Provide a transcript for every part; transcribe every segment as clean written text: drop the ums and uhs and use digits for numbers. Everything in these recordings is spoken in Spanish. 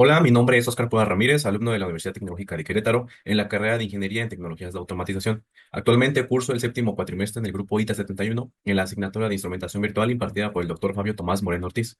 Hola, mi nombre es Oscar Puga Ramírez, alumno de la Universidad Tecnológica de Querétaro en la carrera de Ingeniería en Tecnologías de Automatización. Actualmente curso el séptimo cuatrimestre en el grupo ITA 71 en la asignatura de Instrumentación Virtual impartida por el doctor Fabio Tomás Moreno Ortiz.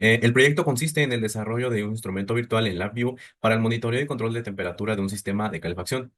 El proyecto consiste en el desarrollo de un instrumento virtual en LabVIEW para el monitoreo y control de temperatura de un sistema de calefacción.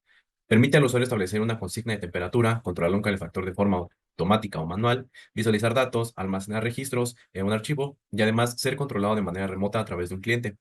Permite al usuario establecer una consigna de temperatura, controlar un calefactor de forma automática o manual, visualizar datos, almacenar registros en un archivo y además ser controlado de manera remota a través de un cliente.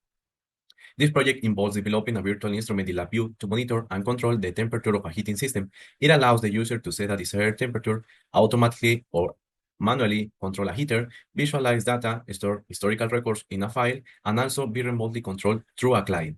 This project involves developing a virtual instrument in LabVIEW to monitor and control the temperature of a heating system. It allows the user to set a desired temperature automatically or manually, control a heater, visualize data, store historical records in a file, and also be remotely controlled through a client.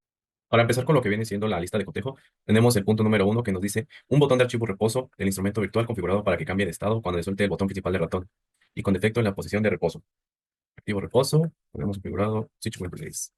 Para empezar con lo que viene siendo la lista de cotejo, tenemos el punto número uno que nos dice un botón de archivo reposo del instrumento virtual configurado para que cambie de estado cuando le suelte el botón principal del ratón y con defecto en la posición de reposo. Activo reposo, tenemos configurado Switch Will Release.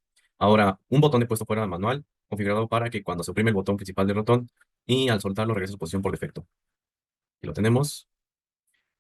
Ahora, un botón de puesto fuera manual, configurado para que cuando se oprime el botón principal del ratón y al soltarlo regrese a su posición por defecto. Y lo tenemos.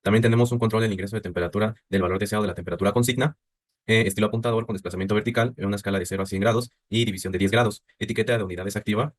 También tenemos un control del ingreso de temperatura del valor deseado de la temperatura consigna, estilo apuntador con desplazamiento vertical en una escala de 0 a 100 grados y división de 10 grados, etiqueta de unidades activa,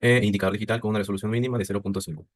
indicador digital con una resolución mínima de 0.5.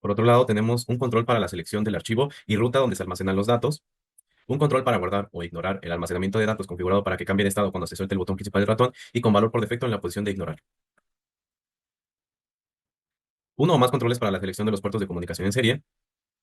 Por otro lado, tenemos un control para la selección del archivo y ruta donde se almacenan los datos, un control para guardar o ignorar el almacenamiento de datos configurado para que cambie de estado cuando se suelte el botón principal del ratón y con valor por defecto en la posición de ignorar. Uno o más controles para la selección de los puertos de comunicación en serie.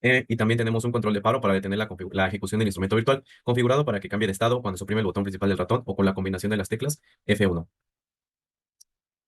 Y también tenemos un control de paro para detener la ejecución del instrumento virtual, configurado para que cambie de estado cuando se oprime el botón principal del ratón o con la combinación de las teclas F1.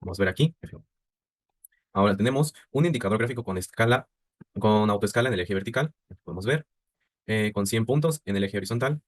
Vamos a ver aquí, F1. Ahora tenemos un indicador gráfico con escala, con autoescala en el eje vertical, podemos ver, con 100 puntos en el eje horizontal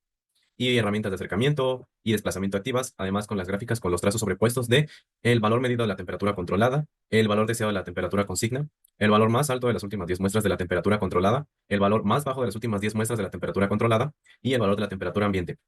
y herramientas de acercamiento y desplazamiento activas, además con las gráficas con los trazos sobrepuestos de el valor medido de la temperatura controlada, el valor deseado de la temperatura consigna, el valor más alto de las últimas 10 muestras de la temperatura controlada, el valor más bajo de las últimas 10 muestras de la temperatura controlada y el valor de la temperatura ambiente.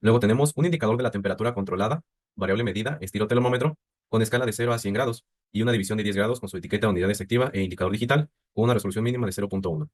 Luego tenemos un indicador de la temperatura controlada, variable medida, estilo termómetro, con escala de 0 a 100 grados y una división de 10 grados con su etiqueta de unidades activa e indicador digital con una resolución mínima de 0.1.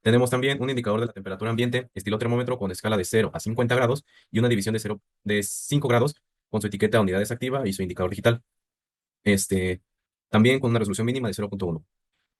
Tenemos también un indicador de la temperatura ambiente, estilo termómetro con escala de 0 a 50 grados y una división de 5 grados con su etiqueta de unidades activa y su indicador digital. Este, también con una resolución mínima de 0.1.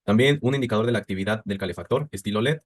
También un indicador de la actividad del calefactor, estilo LED.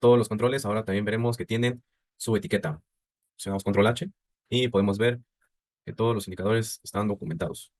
Todos los controles ahora también veremos que tienen su etiqueta. Presionamos control H y podemos ver que todos los indicadores están documentados.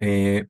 Eh,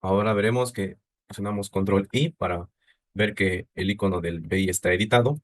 Ahora veremos que presionamos control I para ver que el icono del BI está editado.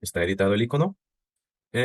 Está editado el icono.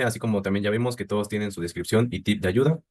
Así como también ya vimos que todos tienen su descripción y tip de ayuda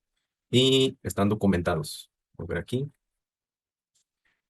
y están documentados. Voy a ver aquí.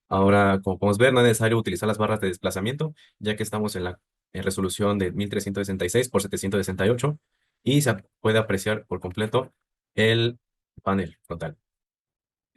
Ahora, como podemos ver, no es necesario utilizar las barras de desplazamiento, ya que estamos en la resolución de 1366 por 768 y se puede apreciar por completo el panel frontal.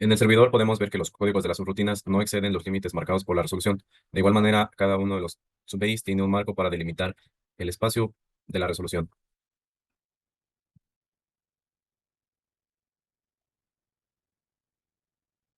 En el servidor podemos ver que los códigos de las subrutinas no exceden los límites marcados por la resolución. De igual manera, cada uno de los subbase tiene un marco para delimitar el espacio de la resolución.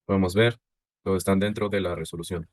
Podemos ver, todos están dentro de la resolución.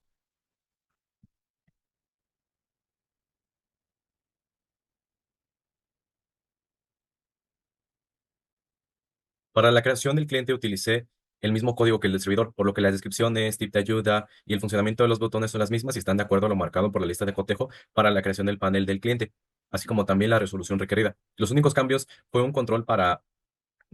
Para la creación del cliente utilicé el mismo código que el del servidor, por lo que las descripciones, tip de ayuda y el funcionamiento de los botones son las mismas y están de acuerdo a lo marcado por la lista de cotejo para la creación del panel del cliente, así como también la resolución requerida. Los únicos cambios fue un control para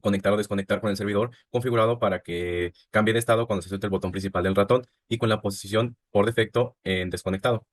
conectar o desconectar con el servidor, configurado para que cambie de estado cuando se suelte el botón principal del ratón y con la posición por defecto en desconectado.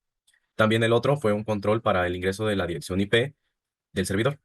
También el otro fue un control para el ingreso de la dirección IP del servidor.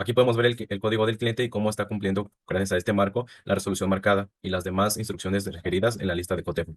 Aquí podemos ver el código del cliente y cómo está cumpliendo, gracias a este marco, la resolución marcada y las demás instrucciones requeridas en la lista de cotejo.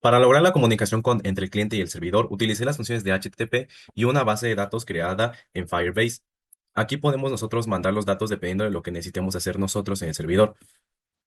Para lograr la comunicación entre el cliente y el servidor, utilicé las funciones de HTTP y una base de datos creada en Firebase. Aquí podemos nosotros mandar los datos dependiendo de lo que necesitemos hacer nosotros en el servidor.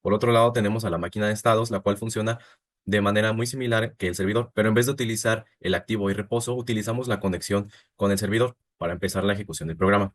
Por otro lado, tenemos a la máquina de estados, la cual funciona de manera muy similar que el servidor, pero en vez de utilizar el activo y reposo, utilizamos la conexión con el servidor para empezar la ejecución del programa.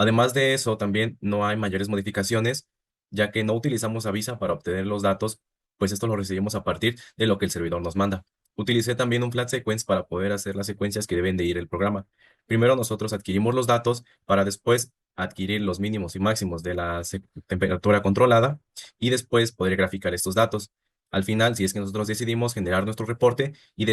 Además de eso, también no hay mayores modificaciones, ya que no utilizamos Avisa para obtener los datos pues esto lo recibimos a partir de lo que el servidor nos manda. Utilicé también un flat sequence para poder hacer las secuencias que deben de ir el programa. Primero nosotros adquirimos los datos para después adquirir los mínimos y máximos de la temperatura controlada y después poder graficar estos datos. Al final, si es que nosotros decidimos generar nuestro reporte y de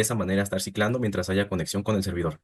esa manera estar ciclando mientras haya conexión con el servidor.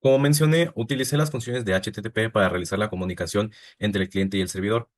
Como mencioné, utilicé las funciones de HTTP para realizar la comunicación entre el cliente y el servidor.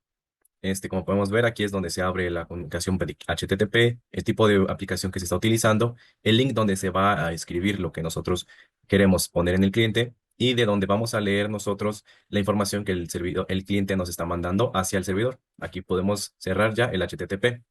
Como podemos ver, aquí es donde se abre la comunicación HTTP, el tipo de aplicación que se está utilizando, el link donde se va a escribir lo que nosotros queremos poner en el cliente y de donde vamos a leer nosotros la información que el servidor, el cliente nos está mandando hacia el servidor. Aquí podemos cerrar ya el HTTP.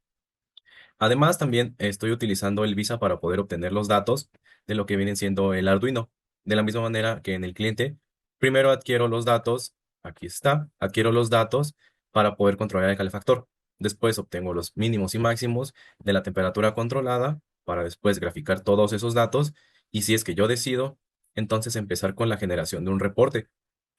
Además, también estoy utilizando el Visa para poder obtener los datos de lo que viene siendo el Arduino. De la misma manera que en el cliente, primero adquiero los datos, aquí está, adquiero los datos para poder controlar el calefactor. Después obtengo los mínimos y máximos de la temperatura controlada para después graficar todos esos datos y si es que yo decido, entonces empezar con la generación de un reporte.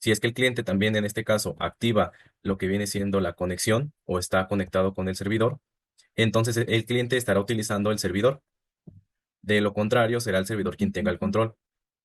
Si es que el cliente también en este caso activa lo que viene siendo la conexión o está conectado con el servidor, entonces el cliente estará utilizando el servidor. De lo contrario, será el servidor quien tenga el control.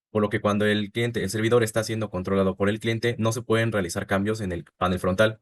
Por lo que cuando el servidor está siendo controlado por el cliente, no se pueden realizar cambios en el panel frontal,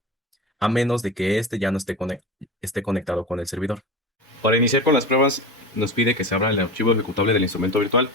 a menos de que éste ya no esté conectado con el servidor. Para iniciar con las pruebas, nos pide que se abra el archivo ejecutable del instrumento virtual.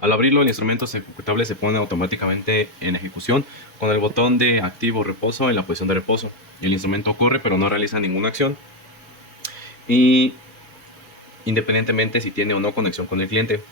Al abrirlo, el instrumento ejecutable se pone automáticamente en ejecución con el botón de activo reposo en la posición de reposo. El instrumento corre, pero no realiza ninguna acción. Y independientemente si tiene o no conexión con el cliente.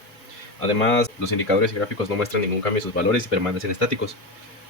Además, los indicadores y gráficos no muestran ningún cambio en sus valores y permanecen estáticos.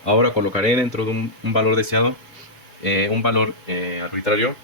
Ahora colocaré dentro de un valor deseado un valor arbitrario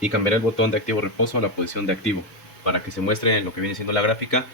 y cambiaré el botón de activo reposo a la posición de activo para que se muestre en lo que viene siendo la gráfica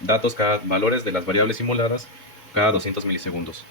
datos, valores de las variables simuladas cada 200 milisegundos.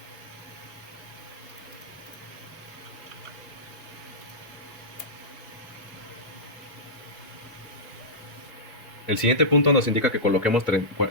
El siguiente punto nos indica que coloquemos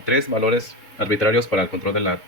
tres valores arbitrarios para el control de la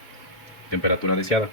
temperatura deseada.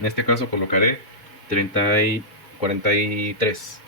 En este caso colocaré 30 y 43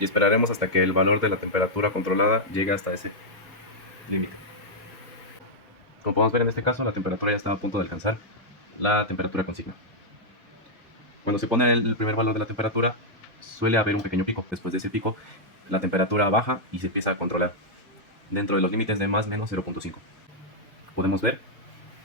y esperaremos hasta que el valor de la temperatura controlada llegue hasta ese límite. Como podemos ver en este caso, la temperatura ya está a punto de alcanzar la temperatura consigna. Cuando se pone el primer valor de la temperatura, suele haber un pequeño pico. Después de ese pico, la temperatura baja y se empieza a controlar dentro de los límites de más o menos 0.5. Podemos ver,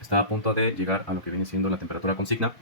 está a punto de llegar a lo que viene siendo la temperatura consigna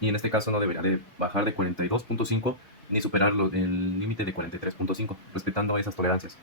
y en este caso no debería de bajar de 42.5 ni superar el límite de 43.5, respetando esas tolerancias.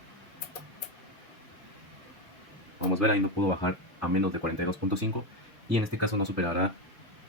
Vamos a ver, ahí no pudo bajar a menos de 42.5 y en este caso no superará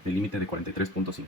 el límite de 43.5.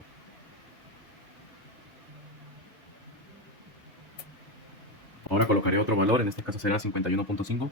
Ahora colocaré otro valor, en este caso será 51.5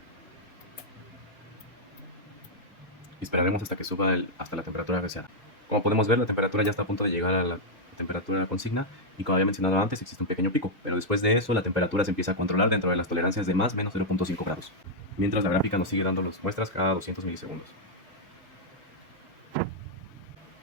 y esperaremos hasta que suba hasta la temperatura deseada. Como podemos ver, la temperatura ya está a punto de llegar a la temperatura consigna y como había mencionado antes, existe un pequeño pico, pero después de eso la temperatura se empieza a controlar dentro de las tolerancias de más o menos 0.5 grados, mientras la gráfica nos sigue dando las muestras cada 200 milisegundos.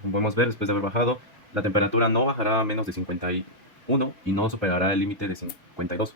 Como podemos ver, después de haber bajado, la temperatura no bajará a menos de 51 y no superará el límite de 52.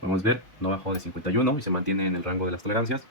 Podemos ver, no bajó de 51 y se mantiene en el rango de las tolerancias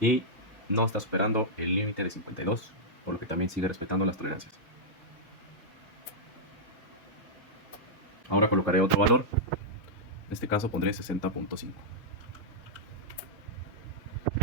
y no está superando el límite de 52, por lo que también sigue respetando las tolerancias. Ahora colocaré otro valor, en este caso pondré 60.5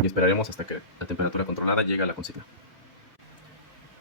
y esperaremos hasta que la temperatura controlada llegue a la consigna.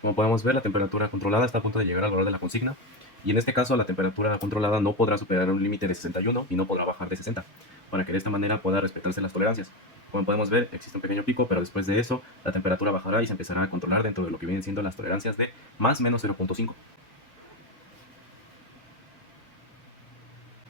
Como podemos ver, la temperatura controlada está a punto de llegar al valor de la consigna y en este caso la temperatura controlada no podrá superar un límite de 61 y no podrá bajar de 60, para que de esta manera pueda respetarse las tolerancias. Como podemos ver, existe un pequeño pico, pero después de eso la temperatura bajará y se empezará a controlar dentro de lo que vienen siendo las tolerancias de más o menos 0.5.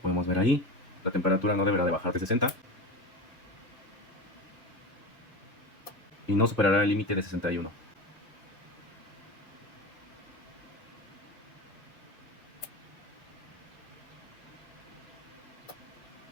Podemos ver ahí, la temperatura no deberá de bajar de 60 y no superará el límite de 61.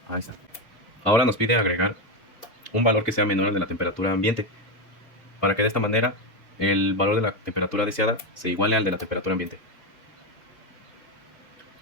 Ahí está. Ahora nos pide agregar un valor que sea menor al de la temperatura ambiente, para que de esta manera el valor de la temperatura deseada se iguale al de la temperatura ambiente.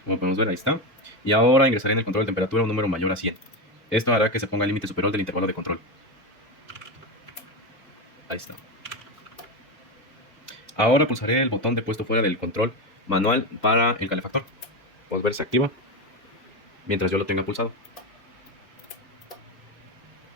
Como podemos ver, ahí está. Y ahora ingresaré en el control de temperatura un número mayor a 100. Esto hará que se ponga el límite superior del intervalo de control. Ahí está. Ahora pulsaré el botón de puesto fuera del control manual para el calefactor. Podemos ver, se activa mientras yo lo tenga pulsado.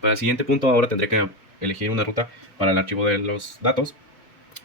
Para el siguiente punto, ahora tendré que elegir una ruta para el archivo de los datos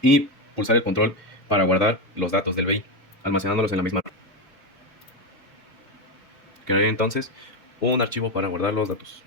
y pulsar el control para guardar los datos del BI, almacenándolos en la misma ruta. Crearé entonces un archivo para guardar los datos.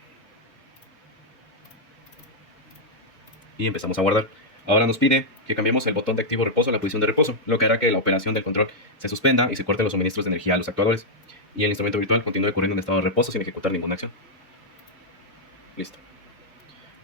Y empezamos a guardar. Ahora nos pide que cambiemos el botón de activo reposo a la posición de reposo, lo que hará que la operación del control se suspenda y se corten los suministros de energía a los actuadores. Y el instrumento virtual continúe corriendo en estado de reposo sin ejecutar ninguna acción. Listo.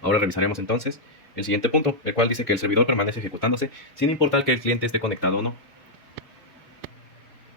Ahora revisaremos entonces el siguiente punto, el cual dice que el servidor permanece ejecutándose sin importar que el cliente esté conectado o no.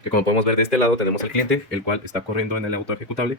Que como podemos ver de este lado tenemos al cliente, el cual está corriendo en el auto ejecutable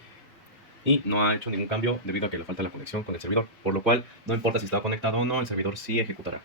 y no ha hecho ningún cambio debido a que le falta la conexión con el servidor, por lo cual no importa si está conectado o no, el servidor sí ejecutará.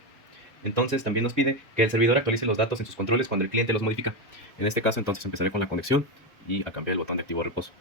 Entonces también nos pide que el servidor actualice los datos en sus controles cuando el cliente los modifica. En este caso entonces empezaré con la conexión y a cambiar el botón de activo reposo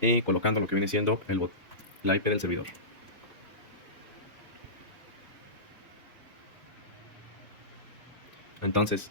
y colocando lo que viene siendo la IP del servidor. Entonces,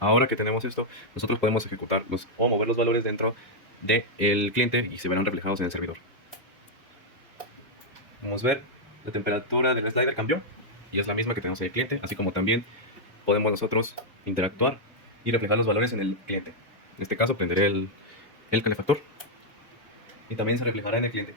ahora que tenemos esto, nosotros podemos ejecutarlos o mover los valores dentro del cliente y se verán reflejados en el servidor. Podemos ver, la temperatura del slider cambió y es la misma que tenemos en el cliente, así como también podemos nosotros interactuar y reflejar los valores en el cliente. En este caso prenderé el calefactor y también se reflejará en el cliente.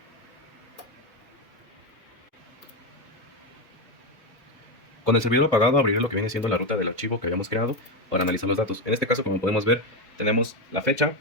Con el servidor apagado abriré lo que viene siendo la ruta del archivo que habíamos creado para analizar los datos. En este caso, como podemos ver, tenemos la fecha,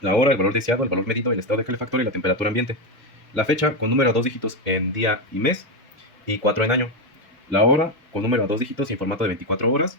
la hora, el valor deseado, el valor medido, el estado de calefactor y la temperatura ambiente. La fecha con número a 2 dígitos en día y mes y 4 en año. La hora con número a 2 dígitos y en formato de 24 horas.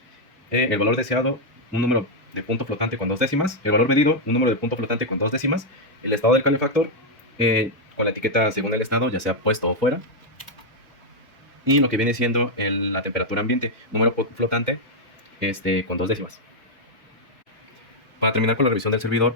El valor deseado, un número de punto flotante con 2 décimas. El valor medido, un número de punto flotante con 2 décimas. El estado del calefactor con la etiqueta según el estado, ya sea puesto o fuera. Y lo que viene siendo la temperatura ambiente, número flotante con 2 décimas. Para terminar con la revisión del servidor,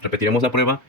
repetiremos la prueba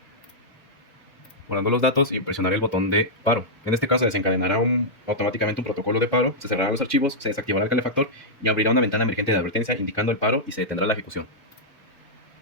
guardando los datos y presionaré el botón de paro. En este caso desencadenará automáticamente un protocolo de paro, se cerrarán los archivos, se desactivará el calefactor y abrirá una ventana emergente de advertencia indicando el paro y se detendrá la ejecución.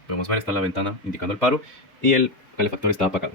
Podemos ver, está la ventana indicando el paro y el calefactor está apagado.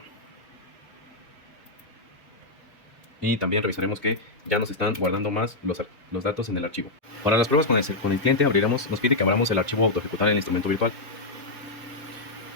Y también revisaremos que ya nos están guardando más los datos en el archivo. Para las pruebas con el cliente nos pide que abramos el archivo autoejecutable en el instrumento virtual.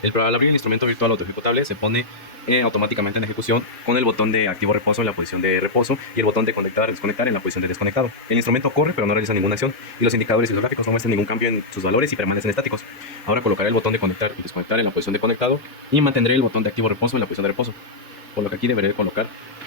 Al abrir el instrumento virtual autoejecutable se pone automáticamente en ejecución con el botón de activo reposo en la posición de reposo y el botón de conectar desconectar en la posición de desconectado. El instrumento corre pero no realiza ninguna acción y los indicadores y los gráficos no muestran ningún cambio en sus valores y permanecen estáticos. Ahora colocaré el botón de conectar y desconectar en la posición de conectado y mantendré el botón de activo reposo en la posición de reposo, por lo que aquí deberé colocar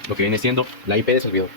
lo que viene siendo la IP de servidor.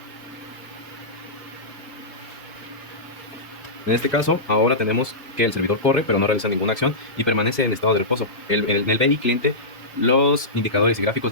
En este caso, ahora tenemos que el servidor corre, pero no realiza ninguna acción y permanece en estado de reposo. En el BI cliente, los indicadores y gráficos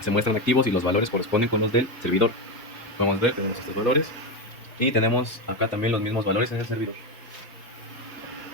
se muestran activos y los valores corresponden con los del servidor. Vamos a ver, tenemos estos valores y tenemos acá también los mismos valores en el servidor.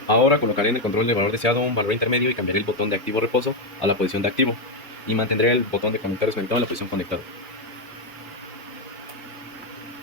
Ahora colocaré en el control de valor deseado un valor intermedio y cambiaré el botón de activo reposo a la posición de activo y mantendré el botón de conectar desconectado en la posición conectado.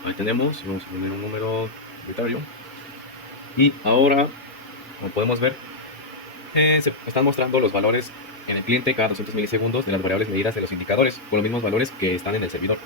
Ahí tenemos, vamos a poner un número arbitrario. Y ahora, como podemos ver, se están mostrando los valores en el cliente cada 200 milisegundos de las variables medidas de los indicadores, con los mismos valores que están en el servidor.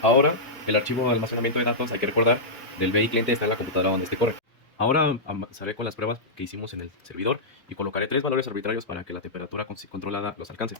Ahora, el archivo de almacenamiento de datos, hay que recordar, del BI cliente está en la computadora donde este corre. Ahora avanzaré con las pruebas que hicimos en el servidor y colocaré 3 valores arbitrarios para que la temperatura controlada los alcance.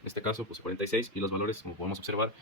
En este caso puse 46 y los valores, como podemos observar,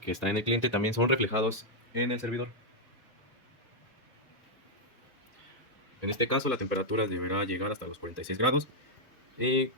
que están en el cliente también son reflejados en el servidor. En este caso la temperatura deberá llegar hasta los 46 grados y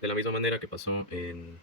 de la misma manera que pasó en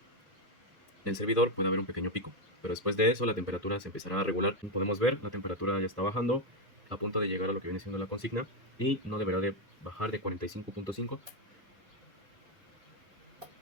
el servidor puede haber un pequeño pico, pero después de eso la temperatura se empezará a regular. Como podemos ver, la temperatura ya está bajando a punto de llegar a lo que viene siendo la consigna y no deberá de bajar de 45.5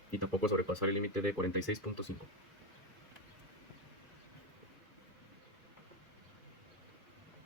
y tampoco sobrepasar el límite de 46.5.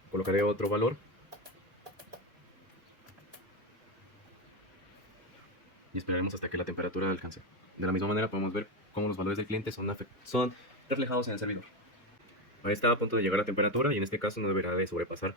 Colocaré otro valor y esperaremos hasta que la temperatura alcance. De la misma manera podemos ver cómo los valores del cliente son reflejados en el servidor. Ahí está a punto de llegar la temperatura y en este caso no deberá de sobrepasar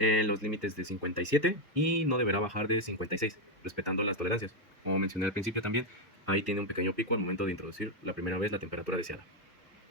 los límites de 57 y no deberá bajar de 56, respetando las tolerancias. Como mencioné al principio también, ahí tiene un pequeño pico al momento de introducir la primera vez la temperatura deseada.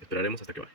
Esperaremos hasta que baje.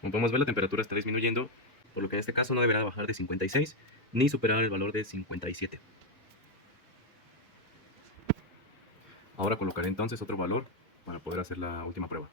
Como podemos ver, la temperatura está disminuyendo, por lo que en este caso no deberá bajar de 56 ni superar el valor de 57. Ahora colocaré entonces otro valor para poder hacer la última prueba.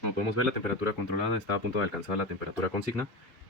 Como podemos ver, la temperatura controlada está a punto de alcanzar la temperatura consigna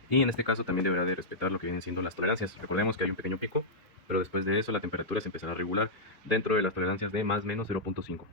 y en este caso también deberá de respetar lo que vienen siendo las tolerancias. Recordemos que hay un pequeño pico, pero después de eso la temperatura se empezará a regular dentro de las tolerancias de más o menos 0.5.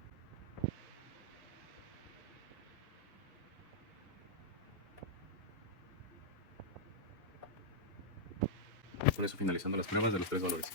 Con eso finalizando las pruebas de los tres valores.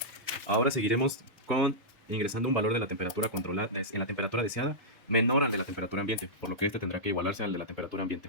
Ahora seguiremos con ingresando un valor de la temperatura controlada en la temperatura deseada menor al de la temperatura ambiente, por lo que este tendrá que igualarse al de la temperatura ambiente.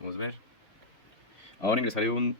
Vamos a ver. Ahora ingresaré en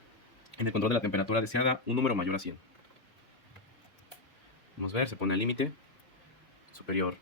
el control de la temperatura deseada un número mayor a 100. Vamos a ver, se pone el límite superior.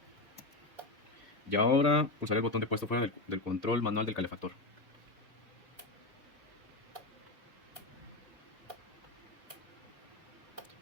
Y ahora pulsaré el botón de puesto fuera del control manual del calefactor.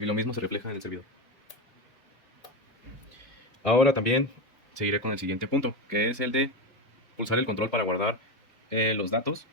Y lo mismo se refleja en el servidor. Ahora también seguiré con el siguiente punto, que es el de pulsar el control para guardar los datos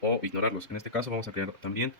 o ignorarlos. En este caso vamos a crear también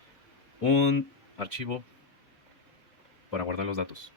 un archivo para guardar los datos.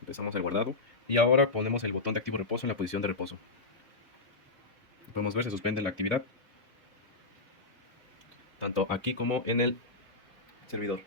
Empezamos el guardado y ahora ponemos el botón de activo reposo en la posición de reposo. Podemos ver, se suspende la actividad, tanto aquí como en el servidor.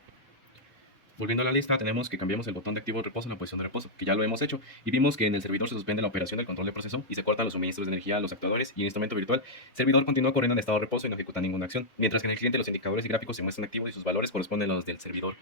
Volviendo a la lista, tenemos que cambiamos el botón de activo reposo en la posición de reposo, que ya lo hemos hecho, y vimos que en el servidor se suspende la operación del control de proceso y se cortan los suministros de energía a los actuadores y en instrumento virtual, el servidor continúa corriendo en estado de reposo y no ejecuta ninguna acción, mientras que en el cliente los indicadores y gráficos se muestran activos y sus valores corresponden a los del servidor.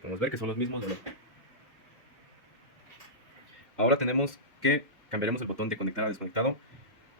Podemos ver que son los mismos. Ahora tenemos que cambiaremos el botón de conectar a desconectado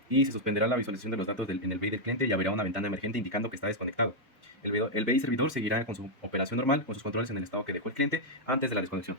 y se suspenderá la visualización de los datos en el BI del cliente y abrirá una ventana emergente indicando que está desconectado. El BI servidor seguirá con su operación normal, con sus controles en el estado que dejó el cliente antes de la desconexión.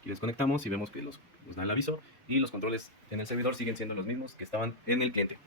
Aquí desconectamos y vemos que nos da el aviso y los controles en el servidor siguen siendo los mismos que estaban en el cliente.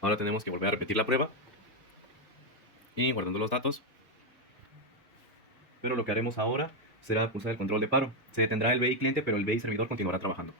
Ahora tenemos que volver a repetir la prueba y guardando los datos. Pero lo que haremos ahora será pulsar el control de paro. Se detendrá el BI cliente, pero el BI servidor continuará trabajando.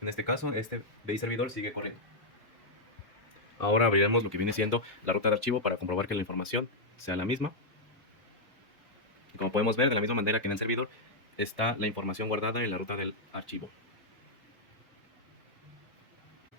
En este caso, este BI servidor sigue corriendo. Ahora abriremos lo que viene siendo la ruta de archivo para comprobar que la información sea la misma. Y como podemos ver, de la misma manera que en el servidor, está la información guardada en la ruta del archivo.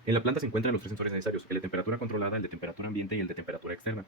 En la planta se encuentran los tres sensores necesarios, el de temperatura controlada, el de temperatura ambiente y el de temperatura externa.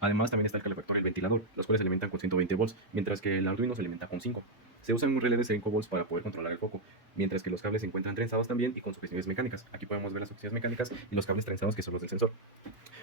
Además, también está el calefactor y el ventilador, los cuales se alimentan con 120 volts, mientras que el Arduino se alimenta con 5. Se usa un relé de 5 volts para poder controlar el foco, mientras que los cables se encuentran trenzados también y con sujeciones mecánicas. Aquí podemos ver las sujeciones mecánicas y los cables trenzados que son los del sensor.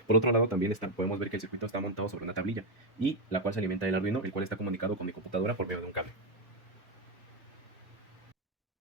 Por otro lado, también podemos ver que el circuito está montado sobre una tablilla, y la cual se alimenta del Arduino, el cual está comunicado con mi computadora por medio de un cable.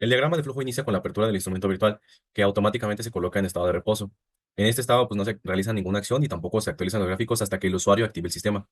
El diagrama de flujo inicia con la apertura del instrumento virtual, que automáticamente se coloca en estado de reposo. En este estado, pues no se realiza ninguna acción y tampoco se actualizan los gráficos hasta que el usuario active el sistema.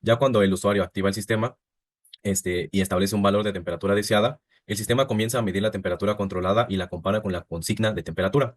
Ya cuando el usuario activa el sistema, y establece un valor de temperatura deseada, el sistema comienza a medir la temperatura controlada y la compara con la consigna de temperatura.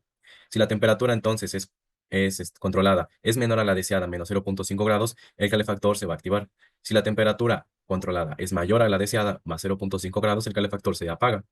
Si la temperatura entonces es controlada es menor a la deseada, menos 0.5 grados, el calefactor se va a activar. Si la temperatura controlada es mayor a la deseada, más 0.5 grados, el calefactor se apaga.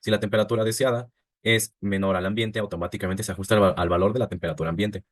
Si la temperatura deseada es menor al ambiente, automáticamente se ajusta al valor de la temperatura ambiente.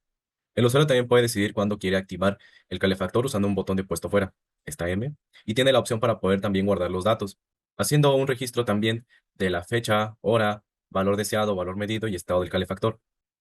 El usuario también puede decidir cuándo quiere activar el calefactor usando un botón de puesto fuera, esta M, y tiene la opción para poder también guardar los datos, haciendo un registro también de la fecha, hora, valor deseado, valor medido y estado del calefactor.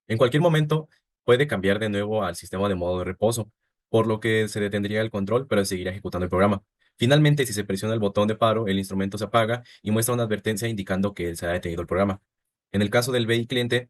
En cualquier momento puede cambiar de nuevo al sistema de modo de reposo, por lo que se detendría el control, pero seguirá ejecutando el programa. Finalmente, si se presiona el botón de paro, el instrumento se apaga y muestra una advertencia indicando que se ha detenido el programa. En el caso del BI cliente,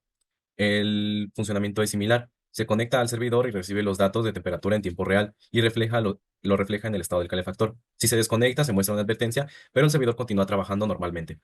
el funcionamiento es similar. Se conecta al servidor y recibe los datos de temperatura en tiempo real y lo refleja en el estado del calefactor. Si se desconecta, se muestra una advertencia, pero el servidor continúa trabajando normalmente.